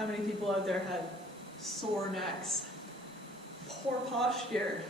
How many people out there had sore necks, poor posture,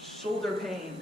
shoulder pain?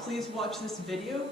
Please watch this video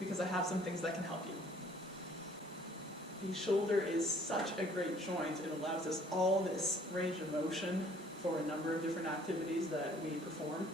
because I have some things that can help you. The shoulder is such a great joint. It allows us all this range of motion for a number of different activities that we perform.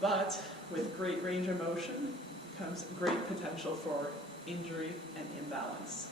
But with great range of motion comes great potential for injury and imbalance.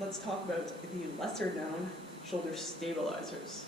Let's talk about the lesser known shoulder stabilizers.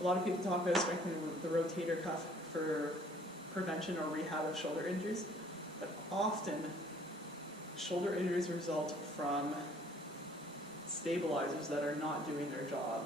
A lot of people talk about strengthening the rotator cuff for prevention or rehab of shoulder injuries, but often shoulder injuries result from stabilizers that are not doing their job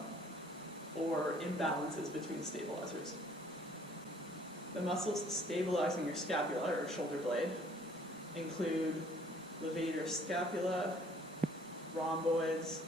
or imbalances between stabilizers. The muscles stabilizing your scapula or shoulder blade include levator scapula, rhomboids,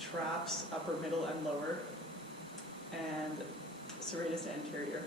traps, upper, middle, and lower, and serratus anterior.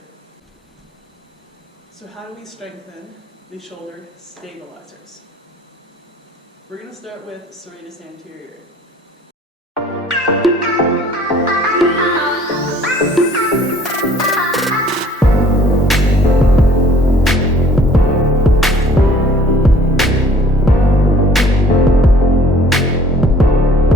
So how do we strengthen the shoulder stabilizers? We're going to start with serratus anterior.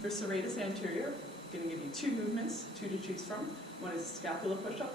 For serratus anterior, I'm going to give you two movements, two to choose from. One is scapula push-up,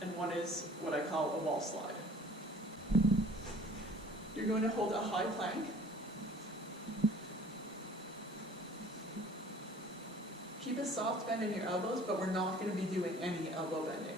and one is what I call a wall slide. You're going to hold a high plank. Keep a soft bend in your elbows, but we're not going to be doing any elbow bending.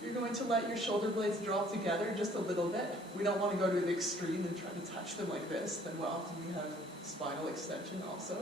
You're going to let your shoulder blades drop together just a little bit. We don't want to go to the extreme and try to touch them like this, then often we have spinal extension also.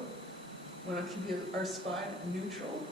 We want to keep our spine neutral.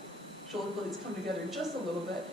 Shoulder blades come together just a little bit,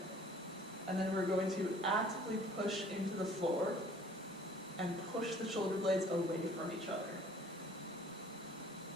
and then we're going to actively push into the floor and push the shoulder blades away from each other.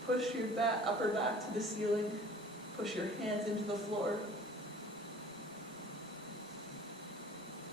Push your upper back to the ceiling, push your hands into the floor.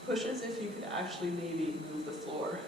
Push as if you could actually maybe move the floor.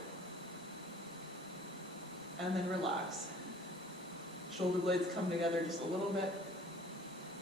And then relax. Shoulder blades come together just a little bit,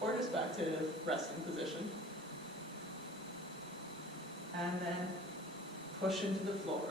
or just back to resting position. And then push into the floor.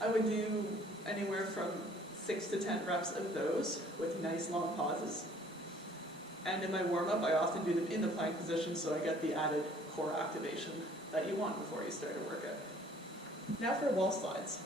I would do anywhere from 6 to 10 reps of those with nice long pauses. And in my warm-up, I often do them in the plank position so I get the added core activation that you want before you start a workout. Now for wall slides.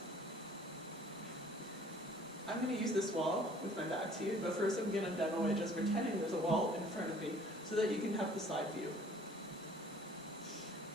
I'm going to use this wall with my back to you, but first I'm going to demo it just pretending there's a wall in front of me so that you can have the side view.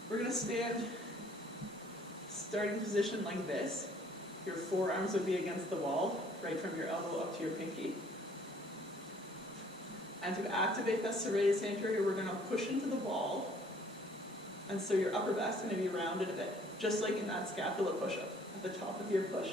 We're going to stand starting position like this. Your forearms would be against the wall, right from your elbow up to your pinky. And to activate that serratus anterior, we're going to push into the wall. And so your upper back's going to be rounded a bit, just like in that scapula push-up. At the top of your push,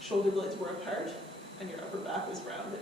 shoulder blades were apart, and your upper back was rounded.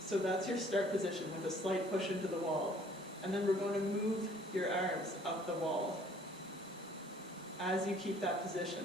So that's your start position with a slight push into the wall. And then we're going to move your arms up the wall as you keep that position.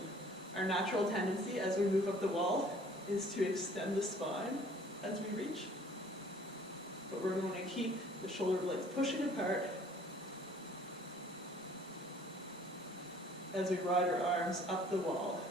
Our natural tendency as we move up the wall is to extend the spine as we reach. But we're going to keep the shoulder blades pushing apart as we ride our arms up the wall.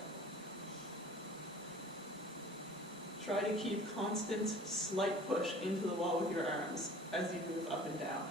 Try to keep constant, slight push into the wall with your arms as you move up and down.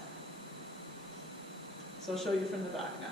So I'll show you from the back now.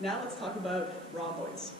Now let's talk about rhomboids.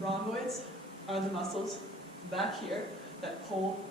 Rhomboids are the muscles back here that pull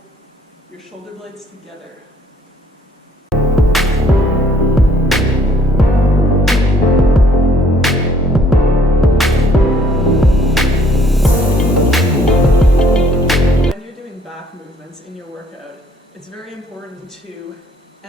your shoulder blades together.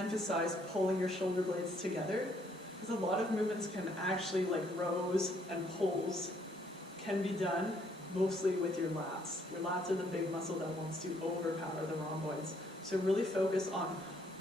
emphasize pulling your shoulder blades together, because a lot of movements can actually, like rows and pulls, can be done mostly with your lats. Your lats are the big muscle that wants to overpower the rhomboids. So really focus on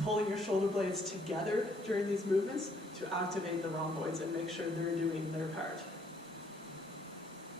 pulling your shoulder blades together during these movements to activate the rhomboids and make sure they're doing their part.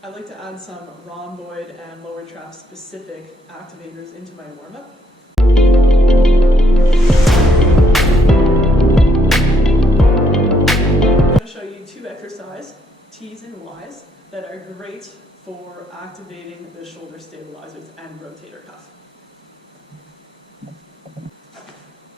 I like to add some rhomboid and lower trap specific activators into my warm-up. I'm going to show you two exercises, T's and Y's, that are great for activating the shoulder stabilizers and rotator cuff.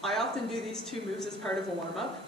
I often do these two moves as part of a warm-up.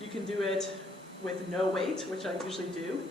You can do it with no weight, which I usually do,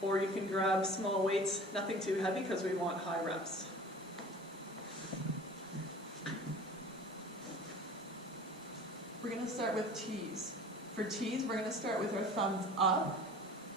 or you can grab small weights, nothing too heavy because we want high reps. We're going to start with T's. For T's, we're going to start with our thumbs up.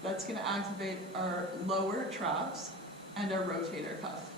That's going to activate our lower traps and our rotator cuff.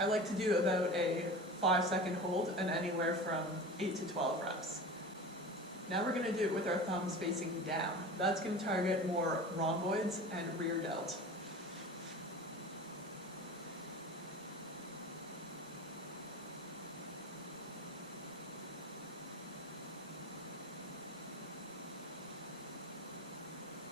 I like to do about a 5-second hold and anywhere from 8 to 12 reps. Now we're going to do it with our thumbs facing down. That's going to target more rhomboids and rear delt.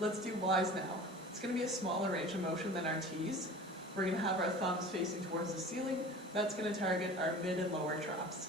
Let's do Y's now. It's going to be a smaller range of motion than our T's. We're going to have our thumbs facing towards the ceiling. That's going to target our mid and lower traps.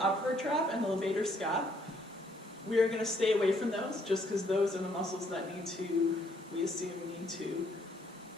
Upper trap and the levator scap, we are going to stay away from those just because those are the muscles that we assume need to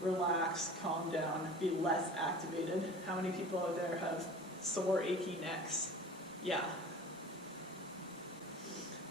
relax, calm down, be less activated. How many people out there have sore, achy necks? Yeah.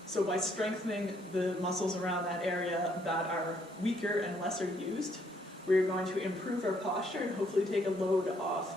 So by strengthening the muscles around that area that are weaker and lesser used, we're going to improve our posture and hopefully take a load off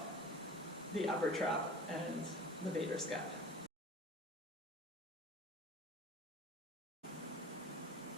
the upper trap and levator scap.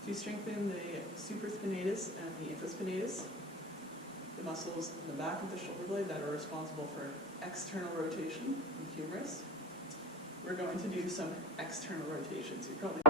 To strengthen the supraspinatus and the infraspinatus, the muscles in the back of the shoulder blade that are responsible for external rotation and humerus, we're going to do some external rotations. You probably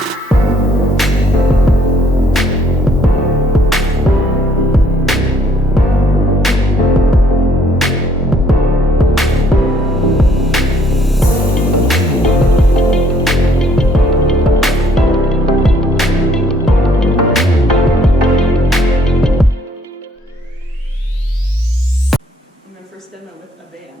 demo with a band.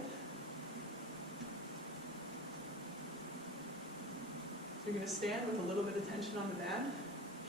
So you're going to stand with a little bit of tension on the band,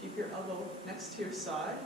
keep your elbow next to your side,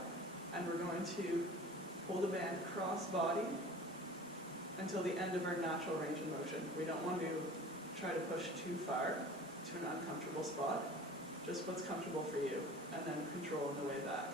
and we're going to pull the band cross body until the end of our natural range of motion. We don't want to try to push too far to an uncomfortable spot, just what's comfortable for you, and then control on the way back.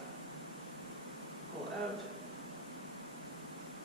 Pull out.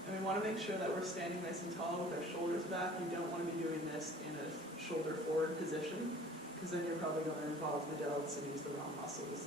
And we want to make sure that we're standing nice and tall with our shoulders back. You don't want to be doing this in a shoulder forward position, because then you're probably going to involve the delts and use the wrong muscles.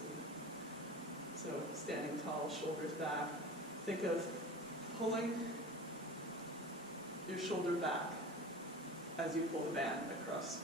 So standing tall, shoulders back. Think of pulling your shoulder back as you pull the band across.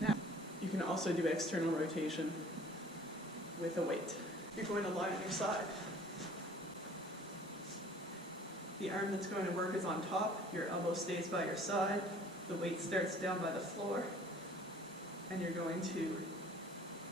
Now, you can also do external rotation with a weight. You're going to lie on your side. The arm that's going to work is on top, your elbow stays by your side, the weight starts down by the floor, and you're going to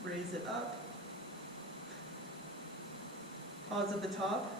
raise it up. Pause at the top,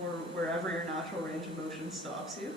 or wherever your natural range of motion stops you,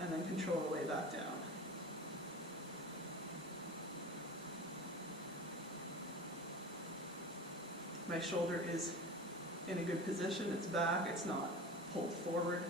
and then control the way back down. My shoulder is in a good position, it's back, it's not pulled forward.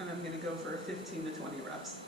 And I'm going to go for 15 to 20 reps.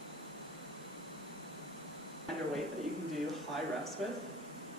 Underweight that you can do high reps with.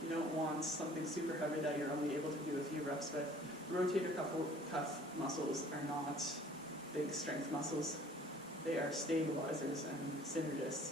You don't want something super heavy that you're only able to do a few reps with. Rotator cuff muscles are not big strength muscles. They are stabilizers and synergists.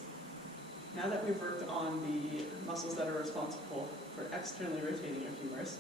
Now that we've worked on the muscles that are responsible for externally rotating your femurs,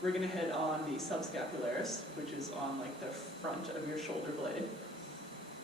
we're going to hit on the subscapularis, which is on like the front of your shoulder blade.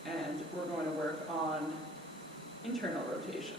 And we're going to work on internal rotation.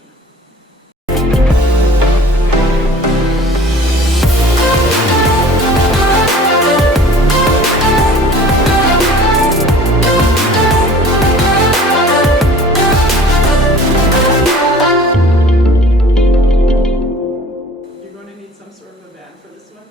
You're going to need some sort of a band for this one.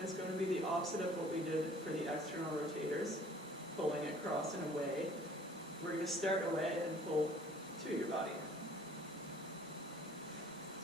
It's going to be the opposite of what we did for the external rotators, pulling it across and away. We're going to start away and pull to your body.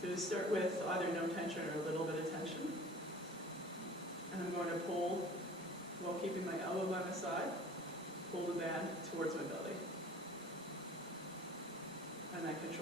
So start with either no tension or a little bit of tension. And I'm going to pull while keeping my elbow by my side, pull the band towards my belly. And then control